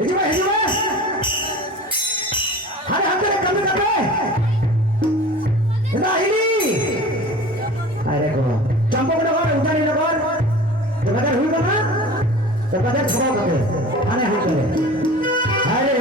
হেজিবা হেজিবা আরে হাতে কামে কামে এটা আইনি আরে কো চম্পক নগর উজানি নগর তোমাদের হইল না তোমাদের ছড়া কাটে আরে হাতে আরে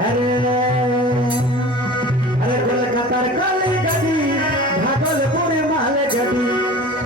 আরে আরে কলকাতার কালে গদি ভাগলপুরে মালে গদি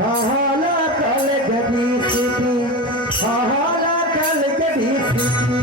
হহলা কালে গদি সিটি হহলা কালে গদি সিটি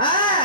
হ্যাঁ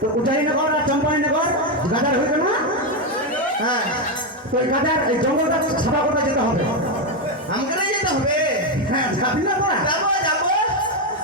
তো উজানি নগর আর চম্পানি নগর গাদার হইল না হ্যাঁ তো এই গাদার এই জঙ্গলটা সাফা করতে যেতে হবে আমাকে যেতে হবে হ্যাঁ যাবি না তোরা যাবো যাবো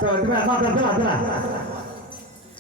তো তুমি আসবা দাঁড়া দাঁড়া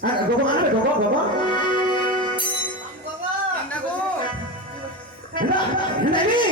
আর গোবো আনবে গোবো গোবো না নেবি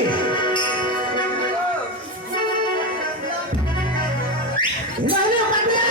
নাইলে কাটিয়া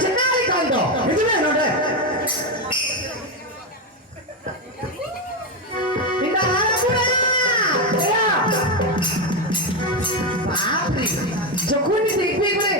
চিনাই কাইদো এদিকে নড়ে এটা হারাপুরা এয়া বাপরে যখনই দেখবি করে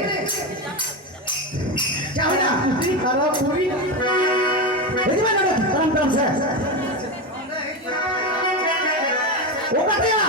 যাও না তুই খারাপ পুরি এদিকে নড়ে কাম কাম সে ও কাটিয়া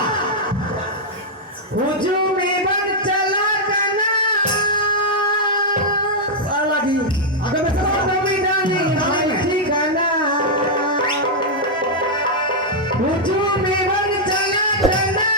হুজুম এবার চলা কানা সালাগি আগে বেটা নবী ডালি হাই ঠিকানা হুজুম এবার চলা কানা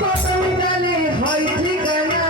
কতই ডালি হাই ঠিকানা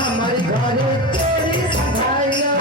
हमारे घरे चोरी सभाइया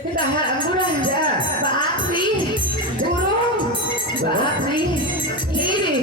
kita harampuran Bakri burung Bakri kiri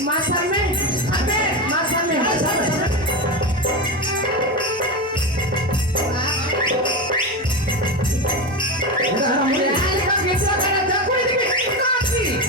masame abe masame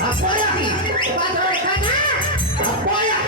apa ya padahal kana apa ya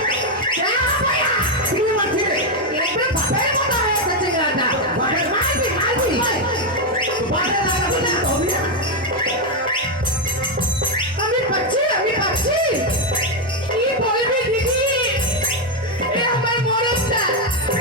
siapa ya ini mati ini berapa yang mau tahu ya kecilnya pakai mati আমি পাচ্ছি কি বলবি দিদি এ আমার মরদটা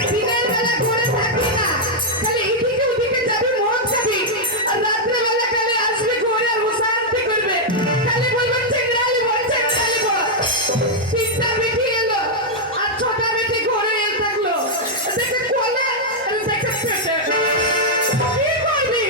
দিনের বেলা ঘরে থাকি না খালি এদিকে ওদিকে যাবি মদ খাবি আর রাত্রে বেলা খালি আসবি ঘরে আর শান্তি করবে খালি বলবেন চেংড়ালি বল তিনটা বেটি এলো আর ছোটা বেটি ঘরে এল থাকলো দেখে কোলে দেখে পেটে কি করবি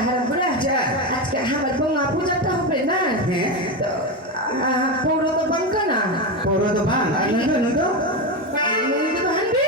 হারাম করে আজকে আমার গঙ্গা পূজাটা হবে না হ্যাঁ তো পৌর তো বাঙ্কা না পৌর তো বাং আর নতো নতো মুই তো হান্ডি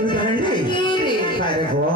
নতো হান্ডি রে আরে গো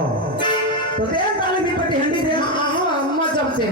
তো দে তাহলে বিপটি হান্ডি দে আম্মা জমছে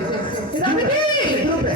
দাবিটি দুবে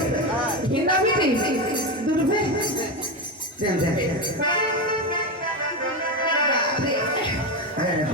হিন্দা বিটি দুরবে দেন দেন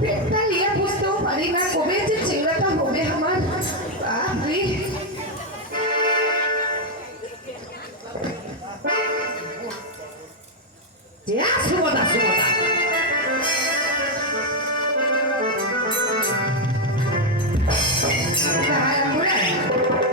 পেটটা নিয়ে বুঝতেও পারি না কবে যে চেংড়াটা হবে আমার বাপরে সুবতা সুবতা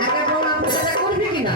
আগে বলা পূজাটা করবি কিনা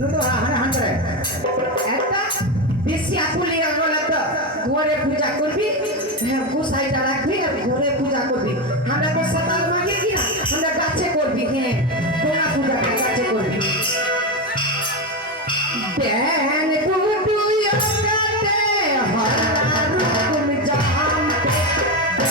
নতো হানে হান করে একটা বেশি আকুলি গেল তো ঘরে পূজা করবি গোসাইটা রাখবি আর ঘরে পূজা করবি আমরা তো সাতাল মাগে কিনা আমরা গাছে করবি হ্যাঁ তোরা পূজাটা গাছে করবি দেন কুটু ইয়াতে হরারু কুম জামতে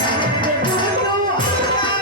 দেন কুটু ইয়াতে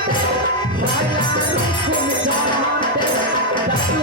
হরারু কুম জামতে দাতু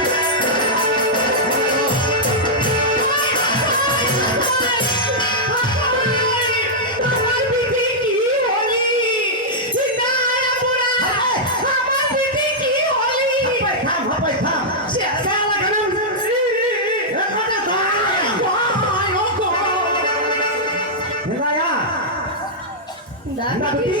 কাটে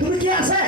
তুমি কি আছে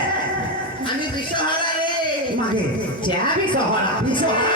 আমি বিশ্বহারা রে মাগে চাবি সহরা বিশহরা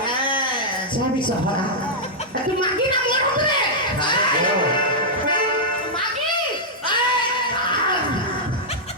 হ্যাঁ চাবি সহরা তুই মাগি না মোর হতে মাগি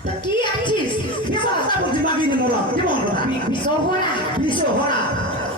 তা কি আছিস বিশহরা বুঝি মাগি নি মোলা কি বল কথা বিশহরা বিশহরা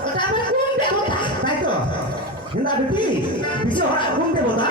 ওটা আবার কোন দেবতা তাই তো হিন্দা বেটি বিশহরা কোন দেবতা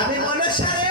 আমি মনসা রে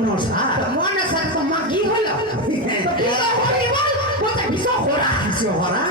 মনসা মনে সাথে তো মাগি হলো তো বিশহরি বল কোথা বিশহরা বিশহরা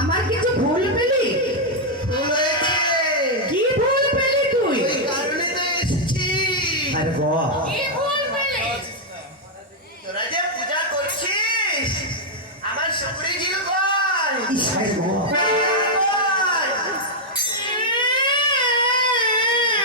আমার কিছু ভুল পেলি ভুল হয়েছে কি ভুল পেলি তুই ওই কারণে তো এসেছি আরে গো কি ভুল পেলি তোরা যে পূজা করছিস আমার শুকুরি জিল কর ইসাই গো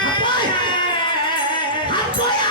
হাপাই হাপায়া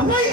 আমাই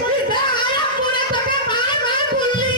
আরাম করে তোকে মার মার বললি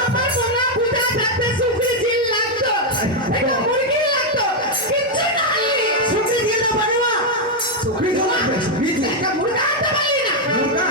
আমার সোনা পূজা থাকতে শুকরি জিল লাগতো এটা মুরগি লাগতো কিচ্ছু না আনলি সুখী দিয়ে না পারবা সুখী তো লাগবে সুখী দিয়ে একটা মুরগা আনতে পারলি না মুরগা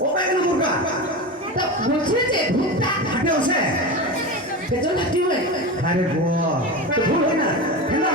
ও বেগন মুরগা তো বলছে যে ভূতটা হাটে আছে বেজন হাঁটিবে আরে গো তো ভুল হয় না হিন্দা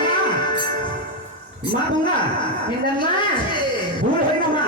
মা গঙ্গা কিন্তু মা ভুল হয় না মা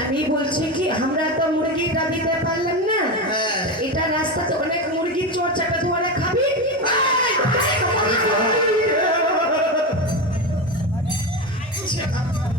আমি বলছি কি আমরা তো মুরগিটা দিতে পারলাম না হ্যাঁ এটা রাস্তাতে অনেক মুরগি চোর চাপে ধরে খাবি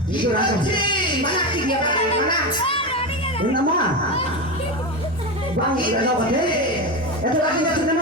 কি করছিস মানা কি দিয়া মানা হিন্দা মা বাং লাগাও বাদে এত রাখি যাচ্ছে কেন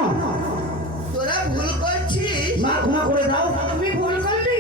তোরা ভুল করছিস মা ক্ষমা করে দাও তুমি ভুল করলি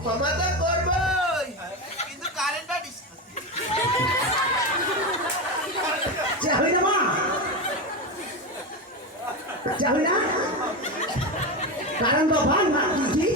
ক্ষমা তো করবই কিন্তু কারেন্টটা যা হই না মা যা হই না কারণ তো ভাই মা কি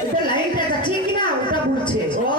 এটা লাইনটা যাচ্ছে কি না ওটা বলছে ও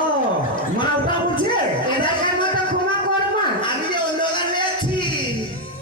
মা ওটা বলছে এলাকার মতো ক্ষমা কর মা আমি যে অন্ধকার হয়ে যাচ্ছি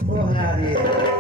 ও হ্যাঁ রে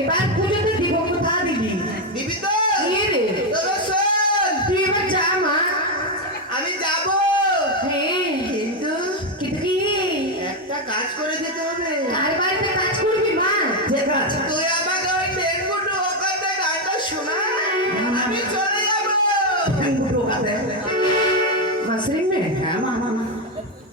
এবার পুজোতে দিব কোথা দিবি দিবি তো কি রে তবে শোন তুই এবার যা মা আমি যাব হ্যাঁ কিন্তু কিন্তু কি একটা কাজ করে যেতে হবে কার বাড়িতে কাজ করবি মা ঠিক আছে তুই আমাকে ওই টেনগুটো ওখানে গানটা শোনা আমি চলে যাব বুটো কাতে মাসরিন মে হ্যাঁ মা মা মা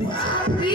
বাপরে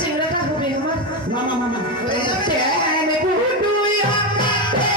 চেংড়াটা হবে আমার মা মা মা হয়ে যাবে টেনে কুটুই আকাতে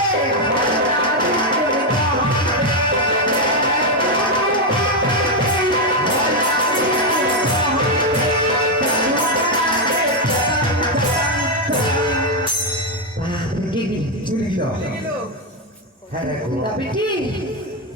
হ্যাঁ রে গো পিতা পিটি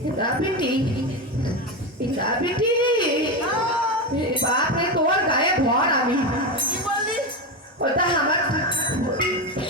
পিতা পিটি পিতা পিটি বাপরে তোর গায়ে ভর আমি কি বললি ওটা আমার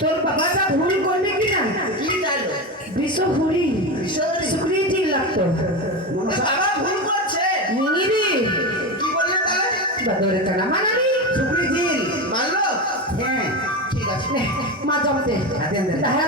তোর বাবাটা ভুল করলে কি না কি জানো বিষহুরি বিষহুরি? সুকৃতি লাগতো বাবা ভুল করছে নিবি কি বললে তাহলে বাদরে কানা মানাবি সুপ্রিজি মানলো হ্যাঁ ঠিক আছে নে মা জমতে দেন, দেন। দাঁড়া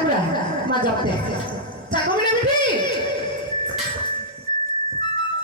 মা জমতে চাকমি না বিটি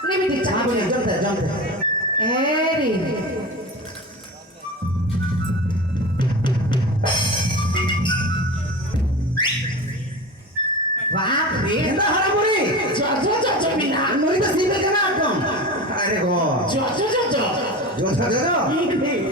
নিবিটি হ্যাঁ চাকমি বলি জমতে জমতে এরি বাপ রে কেনা হারা বলি যত যত বিনা নই তো সিবে কেনা একদম আরে গো যত যত জোথা দে তো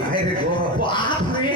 আরে গো বাপ রে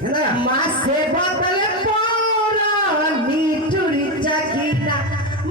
কেনা মাসে বদলে পড়া নিটুরি চাকিনা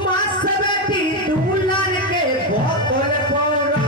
মাস বেটি দুলার কে বদলে পড়া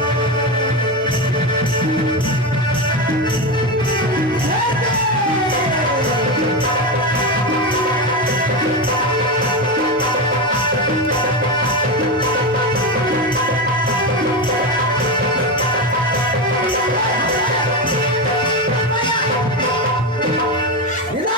কেনা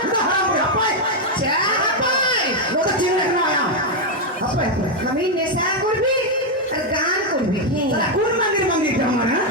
কেনা হারা বলি হাপাই চাপাই ওটা চিনে না আয়া হাপাই আমি নেশা করবি আর গান করবি হিংলা কোন মাঙ্গি মাঙ্গি কেমন হ্যাঁ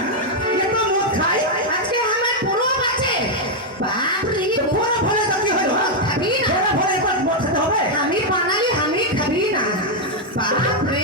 কেন মদ খাই আজকে আমার পুরো আছে বাপ রে তো পরে ফলে তো কি হলো খাবি না পরে ফলে একবার মদ খেতে হবে আমি বানালি আমি খাবি না বাপ রে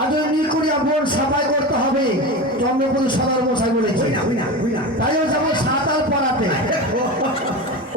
আজ নিকুড়িয়া বোন সাফাই করতে হবে চন্দ্রপুর সদর মশাই বলেছে হই না তাই ও যাবো সাঁতাল পড়াতে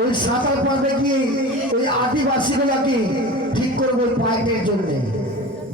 ওই সাঁতাল পড়াতে গিয়ে ওই আদিবাসীগুলোকে ঠিক করবো ওই পাইনের জন্য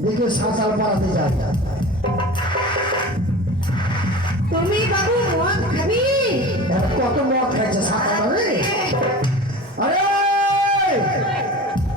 দেখে সাঁতাল পড়াতে যায় তুমি বাবু মদ খাবি এরা কত মদ খাইছে সাঁতাল রে আরে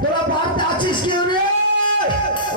তোরা বাড়তে আছিস কেউ রে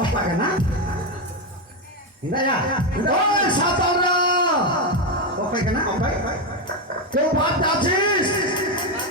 ওপা কেনা ইন্দায়া ওই সাঁতালরা ওপা কেনা ওপাই কেউ বাড়তে আছিস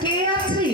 কে আছি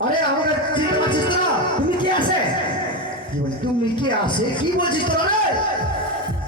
আরে আমাকে চিনতে পারছিস তোরা তুমি কি আছে কি বলি তুমি কি আসে কি বলছিস তোরা রে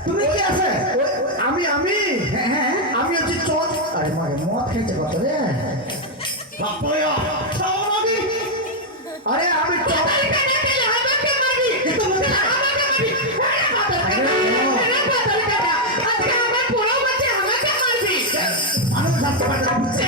তুমি কি আছে আমি আমি হ্যাঁ হ্যাঁ আমি হচ্ছি চোর আরে মারে মদ খেয়েছে কত রে বাপয়া সাওরাবি আরে আমি চোর আমাকে মারবি কিন্তু মুখে আমাকে মারবি আজকে আমার পুরো আছে আমাকে মারবি মানুষ যাচ্ছে পারছে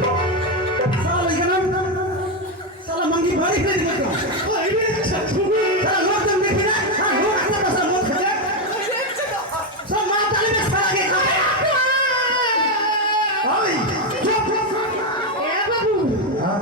साला इतना साला मंगी भारी कर दिया तो साला लोग तुम देख ना हां लोग अपना पैसा मत खाए सब मार डाले में साला के खा ओए चुप এ বাবু হ্যাঁ?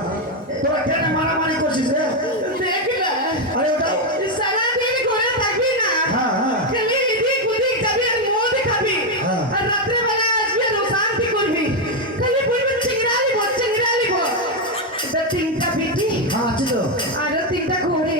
তোরা কেটে মারামারি করছিস রে দেখলে আরে ওটা সারা দিন ঘরে থাকবি না হ্যাঁ হ্যাঁ খালি এদিক ওদিক যাবি আর মদ খাবি হ্যাঁ। আর রাত্রে বেলা আসবি আর শান্তি করবি খালি বলবি চিংড়া লিব এটা তিনটা বেটি হ্যাঁ আছে তো আর তিনটা ঘরে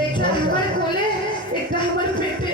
একটা আমার কোলে একটা আমার পেটে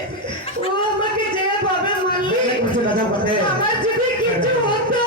ও আমাকে যে ভাবে মারলি कुछ गजब बात है আমার যদি কিছু হতো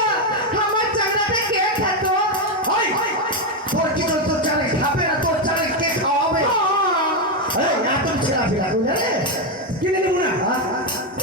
আমার চাকরাটা কে খেত ओए তোর কি তোর চালে খাবে না তোর চালে কে খাওয়াবে এই এত ছেড়া ফেরা বুঝলে রে কিনে নিব না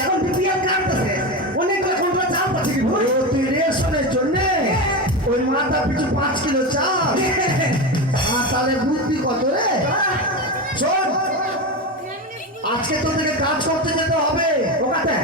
এখন বিপিএল কার্ড আছে অনেকগুলো কোনটা চাল পাচ্ছে কি ও তুই রেশনের জন্য ওই মাথা পিছু 5 কিলো চাল তাহলে বুদ্ধি কত রে শোন আজকে তোদেরকে কাজ করতে যেতে হবে ওকাতে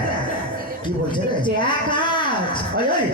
কি বলছে রে যে কাজ ওই ওই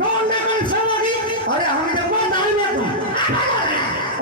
নন দেখুন সবাই আরে আমি তো কোন দাঁড়িয়ে এখন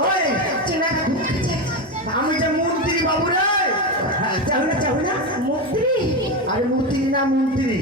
ওই চেনা ঢুকছে আমি যে মন্ত্রী বাবু রে চাহুই না মন্ত্রী আরে মন্ত্রী না মন্ত্রী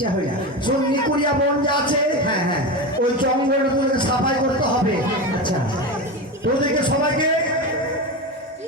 চাহুই না শোন নিকুড়িয়া বন যে আছে হ্যাঁ হ্যাঁ ওই জঙ্গলটা তোদেরকে সাফাই করতে হবে আচ্ছা তোদেরকে সবাইকে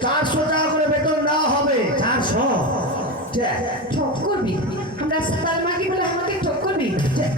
400 টাকা করে বেতন দেওয়া হবে 400 ঠিক ঠক করবি আমরা সাতাল মাগি বলে আমাকে ঠক করবি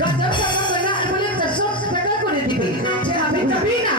গাজার টাকা করে না বলে 400 টাকা করে দিবি যে আমি যাবি না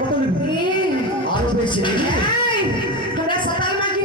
কত নিবি এ আরো বেশি এই আমরা সাতাল মাগি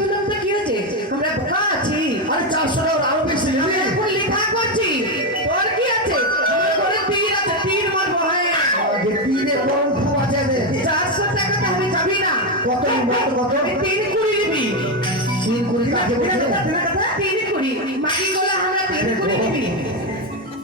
তিন কুড়ি দিবি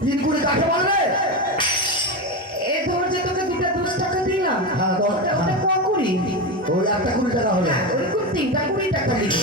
3 কুড়ি কাকে বলবে? এ ধর যে তোকে দুটো 10 টাকা দিলাম হ্যাঁ, ওটা ওটা ক কুড়ি ওই একটা 20 টাকা হলো। না ওই কোন তিনটা 20 টাকা দিবি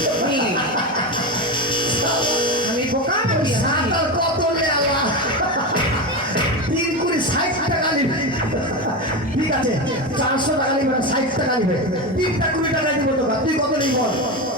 আমি বোকা আমি সাঁতার কত লে আল্লাহ 3 কুড়ি 60 টাকা নিবে। ঠিক আছে 400 টাকা নিবে 60 টাকা নিবে 3টা 20 টাকা দিব তোকে। তুই কত নিবি বল?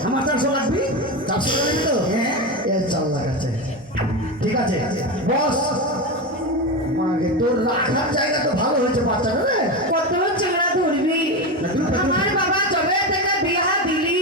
আমার 400 লাগবে 400 টাকা নিবি তো? হ্যাঁ এর 4 লাখ আছে। ঠিক আছে বস মাকে তোর রাখার জায়গা তো ভালো হয়েছে বাচ্চাটা রে। কত চেংড়া ধরবি আমার বাবা জবে থেকে বিয়াহ দিলি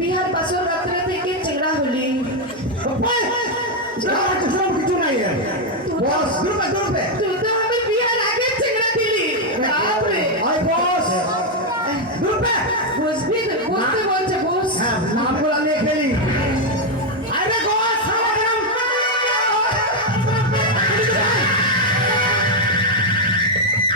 বিহার পাশে রাত্রে থেকে চেংড়া হলি কিছু নাই বস গ্রুপে তুই তো আমি বিয়ার আগে চেংড়া দিলি বাপরে আই বস গ্রুপে বুঝবি বুঝতে বলছে বুঝ হ্যাঁ নামগুলো আমি খেলি। আরে বস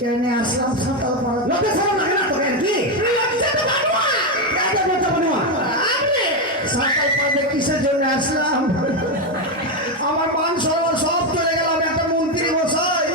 কেনে আসলাম সাঁতার মারা লোকে সব লাগে না তোকে কি রাজা বলতে বলুয়া সাঁতার পাড়ে কিসের জন্য আসলাম? আমার মান সম্মান সব চলে গেল। আমি একটা মন্ত্রী মশাই।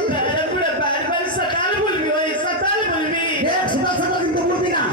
দেখ ছোট ছোট কিন্তু বলবি না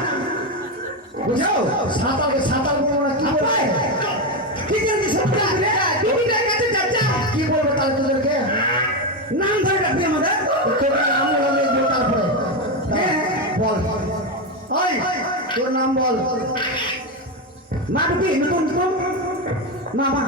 বুঝাও সাঁতারকে সাঁতার বলবো না কি বলবে? কি জানি সব রে দিদির কাছে যাচ্ছা কি বলবো তাহলে তোদেরকে? নাম ধরে রাখবি আমাদের তোর নাম বলে দিও তারপরে। বল ওই তোর নাম বল। নাম কি নতুন নতুন না মা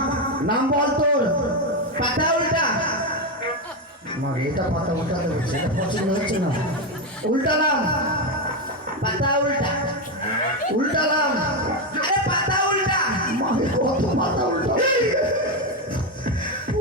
নাম বল তোর। পাতা উল্টা আমার এটা পাতা উল্টাতে হচ্ছে, এটা পছন্দ হচ্ছে না। উল্টা নাম পাতা উল্টা উল্টা নাম। আরে পাতা উল্টা মাকে কত পাতা উল্টা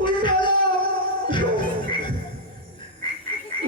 উল্টা নাম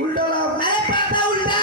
উল্টা নাম। আরে পাতা উল্টা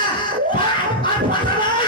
আর পাতা নাই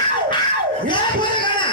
এ বলে গানা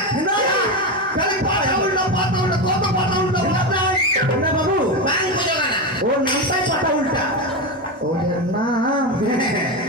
খালি পাতা উল্টা পাতা উল্টা কত পাতা উল্টা না বাবু বাং বুঝো গানা ওর নামটাই পাতা উল্টা ওদের নাম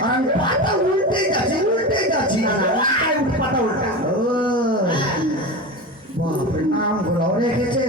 আমি পাতা উল্টেই যাচ্ছি না না নামটাই পাতা উল্টা ও বাপরে নাম গুলো রেখেছে।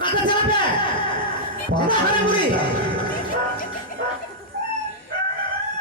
কাটা চালাবে না পাতা হারে বুড়ি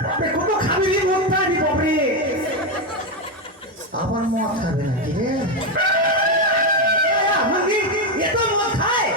বাপরে কত খাবি রে মনটা দি বাপরে আবার মদ খাবে নাকি রে? মুরগি এ তো মদ খায়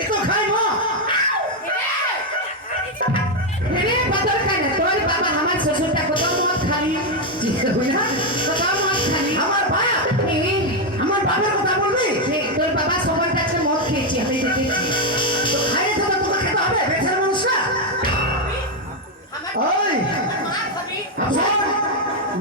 এ তো খায় মদ রে পাতা খায় না তোর বাবা আমার শ্বশুরটা কত মদ খালি কত মদ খালি আমার বাপ এই, আমার বাবার কথা বলবি এই, তোর বাবা সবার কাছে মদ খেয়েছি আমি দেখেছি তো খাইলে তো তোকে খেতে হবে বেচার মানুষরা ওই শোন,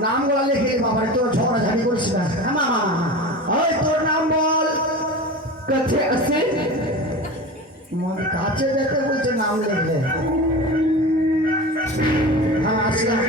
নাম গুলা লিখে বাবার তোর ঝগড়া ঝাড়ি করিস না। আমা ওই তোর নাম বল। কাছে আছে মনে কাছে যেতে বলছে নাম লিখলে। হ্যাঁ আসলাম।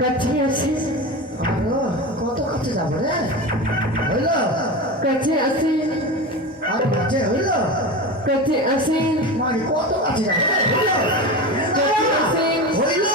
কাছে আছে আরো কত কাছে যাবো রে? হইল কাছে আছে আর কাছে হইল কাছে আছে মানে কত কাছে যাবো হইল কাছে আছে হইল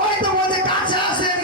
ওই তো বলে কাছে আসেন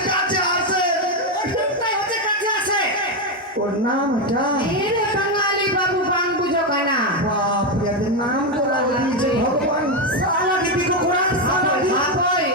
ওর নামটা এরে বাঙালি বাবু বাং বুঝো গানা বাপরে এদের নাম তো লাগিয়েছে ভগবান। সালা দিবি তো কোরআন সালা দিবি হাপই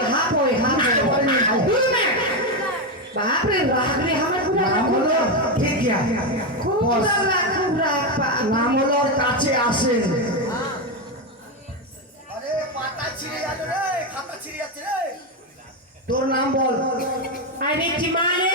বাপরে রাগরে আমার পুরা নাম হলো ঠিক গিয়া খুব রাগ পা নাম হলো ওর কাছে আসেন। তোর নাম বল। আরে চিমালে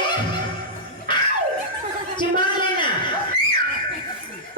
না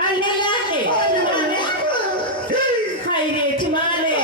আলে লাগে চিমালে হাই রে চিমালে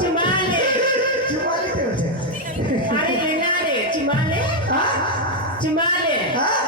চুমালিতে উঠে। আরে লেনা রে চিমালে হ্যাঁ? চিমালে হ্যাঁ?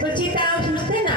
তো চিতাও সুস্তে না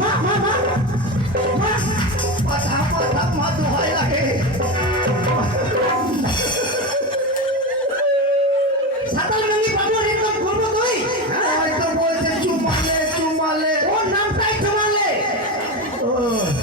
মা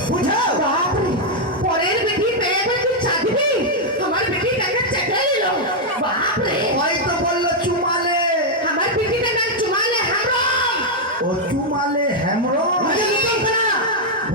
বুঝো বাপরে পরের বেটি পেয়ে গেল তুই চাকরি আমার বেটিটাকে চেপে নিল বাপরে ওই তো বললো চুমালে। আমার বেটিটাকে চুমালে হারাম ও চুমালে হেমরম।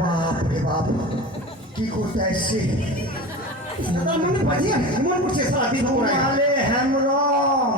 বাপরে বাপ, কি করতে আসছে? তার মনে বাজিয়ে মন করছে সারা দিন ওরা চুমালে হেমরম।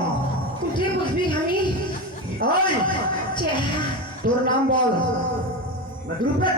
তুই বুঝবি আমি ওই চেহারা তোর নাম বল। গ্রুপে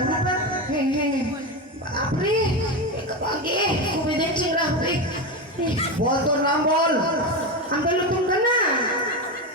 বাপরে আগে খুবই দেখ চেহারা হবে বল তোর নাম বল। আমরা নতুন না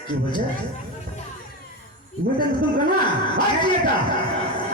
কি বলছে? মুইটা নতুন না ভাই কি এটা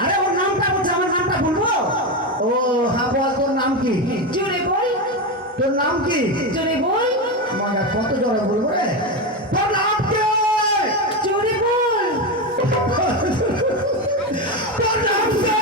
আরে ওর নামটা বলছে আমার নামটা বলবো ও হ্যাঁ বল তোর নাম কি? জোরে বল তোর নাম কি? জোরে বল মজা কত জোরে বলবো রে? তোর নাম কি জোরে বল তোর নাম কি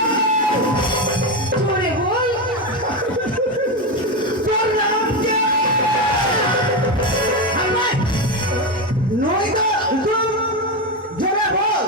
জোরে বল তোর নাম কি আমরা নই তো তুই জোরে বল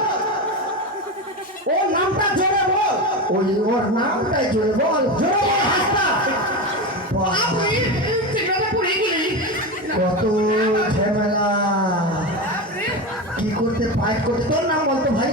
ওর নামটা জোরে বল ওই ওর নামটাই জোরে বল। জোরে বল হাসতা বাপরে চেহারা পড়ে গেলি কত ঝামেলা, কি করতে ফাইট করতে। তোর নাম বলতো ভাই?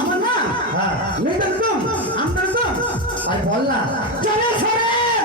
আমার নাম হ্যাঁ নই তো তুম আমরা তো আর বল না। চলে সরেন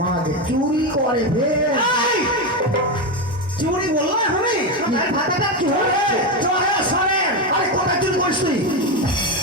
মাকে চুরি করে বে। এই চুরি বললো আমি আমার ভাতাটা চোরে চলে সরেন আরে কোথা চুরি করিস তুই?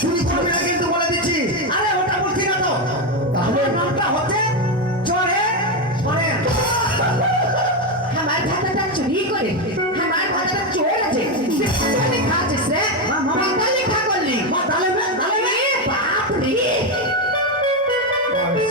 চুরি করবি না কিন্তু বলে দিচ্ছি। আরে ওটা বলছি না তো তাহলে আমার নামটা হচ্ছে চলে সরেন আমার ভাতাটা চুরি করে আমার ভাতাটা চোর আছে লেখা আছে সে মাথা লেখা করলি মা ডালে ডালে বাপরে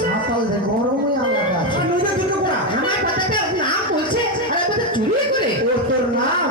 সাঁতাল দে গরমে আলাদা আছে। নইতে দুটো করা আমার ভাতাটা নাম বলছে আর ভাতা চুরি করে ও তোর নাম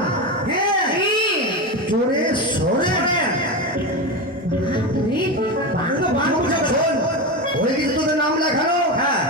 হ্যাঁ জোরে সরে। বাপরে বাংলা বাংলা বুঝাবে শোন, ওই কিন্তু তোদের নাম লেখানো। হ্যাঁ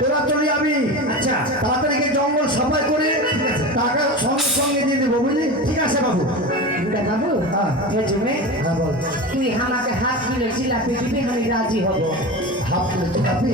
তোরা চলে যাবি। আচ্ছা তাড়াতাড়ি গিয়ে জঙ্গল সাফাই করে টাকা সঙ্গে সঙ্গে দিয়ে দেবো, বুঝলি? ঠিক আছে বাবু বাবু হ্যাঁ হেজমে হ্যাঁ বল। তুই আমাকে হাত দিলে জিলাপি দিবি আমি রাজি হব হাফ প্লেট জিলাপি।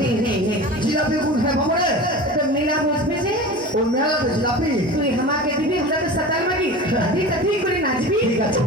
জিলাপি কোন হ্যাঁ বাবু রে? তো মেলা বসবে যে ও মেলাতে জিলাপি। তুই আমাকে দিবি আমরা তো সাতার মাগি ঠিক আছে ঠিক করে নাচবি ঠিক আছে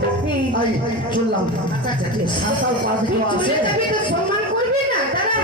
আই চললাম। আচ্ছা আচ্ছা ঠিক আছে। সাঁতাল পাড় তুই দিকে চলে আছে। যাবি তো সম্মান করবি না দাঁড়া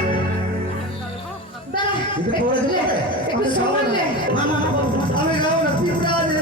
দাঁড়া এটা পড়ে দিলে হবে? একটু সম্মান দে মা মা বাবু আমি গাবো না, পিঁপড়া আছে।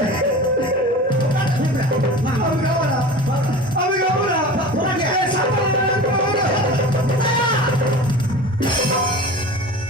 আমি গাবো না, আমি গাবো না। ওনাকে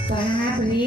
বাপরে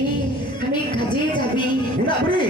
আমি কাজে যাবি এটা বুড়ি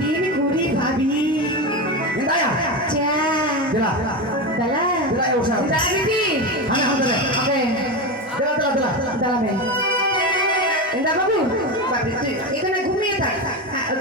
দিন ঘুরি ভাবি এটা চা দিলা দালা দিলা ওসা দাবিটি হ্যাঁ হ্যাঁ দিলা ওকে দিলা দিলা দিলা দাঁড়াবে এন্দা বাবু বাবু তুই এখানে ঘুমিয়ে থাক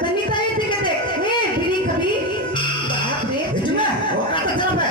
তনি তাই দিকে দেখ হ্যাঁ ফিরি খাবি বাপরে বুঝলে ও কাটা চালাবে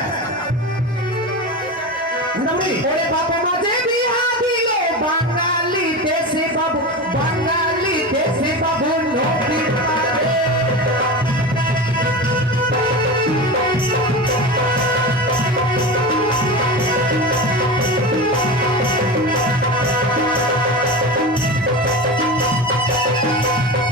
এটা বুড়ি ওরে বাবা মাঝে বিয়া দিল বাঙালি দেশে বাবু বাঙালি দেশে বাবু নদী পারে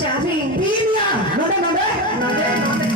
চাবি পিনিয়া নদে নদে নদে নদে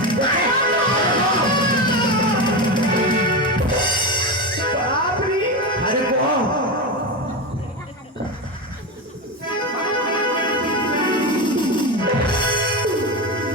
বাপরে আরে গো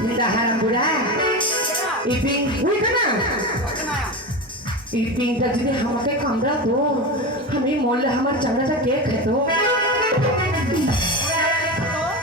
মেরা হারাম বুড়া ইপিং হুই না ইপিংটা যদি আমাকে কামড়াতো আমি মরলে আমার চামড়াটা কে খেত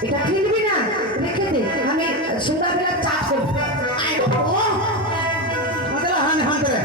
এটা ফেলবি না রেখে দে আমি সন্ধ্যাবেলা চা করবো মদলা হান হান করে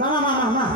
মা মা মা মা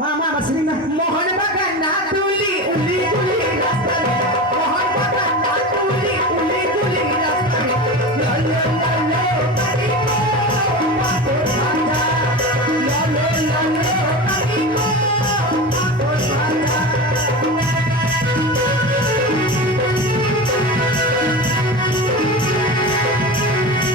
মা মা মা সিলিং না মোহন বাগান না তুলি উলি গুলি রাস্তা में মোহন বাগান না তুলি উলি গুলি রাস্তা में লো লো লো লো কাটি को মাতো ভাঙা লো লো লো লো কাটি को মাতো ভাঙা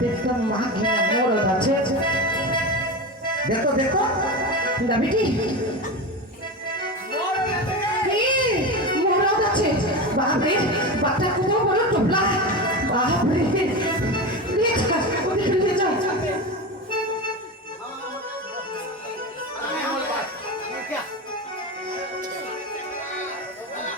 দেখতাম মা কি মরদ আছে দেখো দেখো যাবি কি মরদ আছে বাপরে বাচ্চা কত বড় টোপলা বাপরে ওদের ফেলে যাও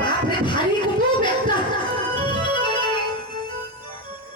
বাপরে ভারী কত ব্যাগটা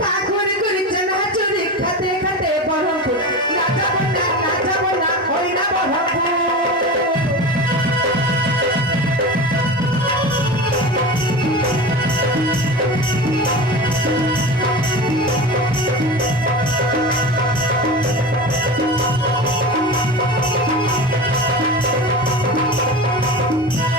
কাকরে করে জানা চলে খাতে খাতে বরফ রাজা বন্না ওই না বরফ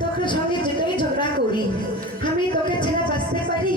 তোকে সঙ্গে যেটাই ঝগড়া করি আমি তোকে ছেড়ে বাঁচতে পারি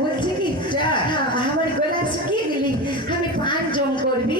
বলছি কি আমার গলা শুকিয়ে গেলি আমি পান জম করবি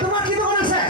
তোমার কি দোকান আছে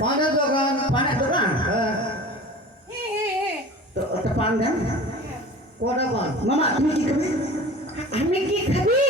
পানের দোকান পানের দোকান হ্যাঁ তো একটা পান দেন কটা পান মামা তুমি কি খাবে আমি কি খাবি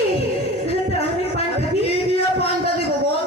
তো আমি পান খাবি কি দিয়ে পানটা দিব বল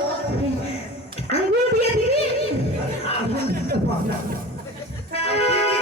আঙ্গুর দিয়ে দিবি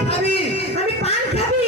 খাবি আমি পান খাবি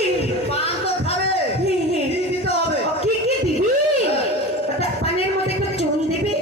পান তো খাবে হি, হি। কি দিতে হবে ও, কি কি দিবি একটা পানের মধ্যে একটু চুন দিবি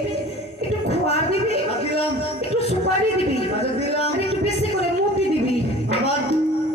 একটু খোয়া দিবি দিলাম একটু সুপারি দিবি আচ্ছা দিলাম আর একটু বেশি করে মুতি দিবি আবার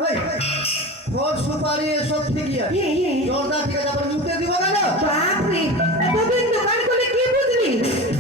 এই ফল সুপারি এসব ঠিকই আছে হি, হি। জলদা ঠিক আছে আবার মুখে দিব কেন বাপরে এতদিন দোকান করে কি বুঝলি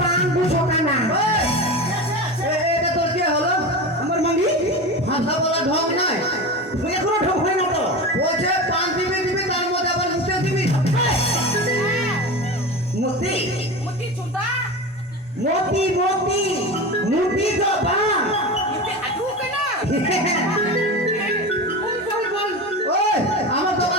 পান বুঝোকা না এটা তোর কি হলো আমার মাঙ্গি ভাষা বলা ঢং নাই তুই এখনো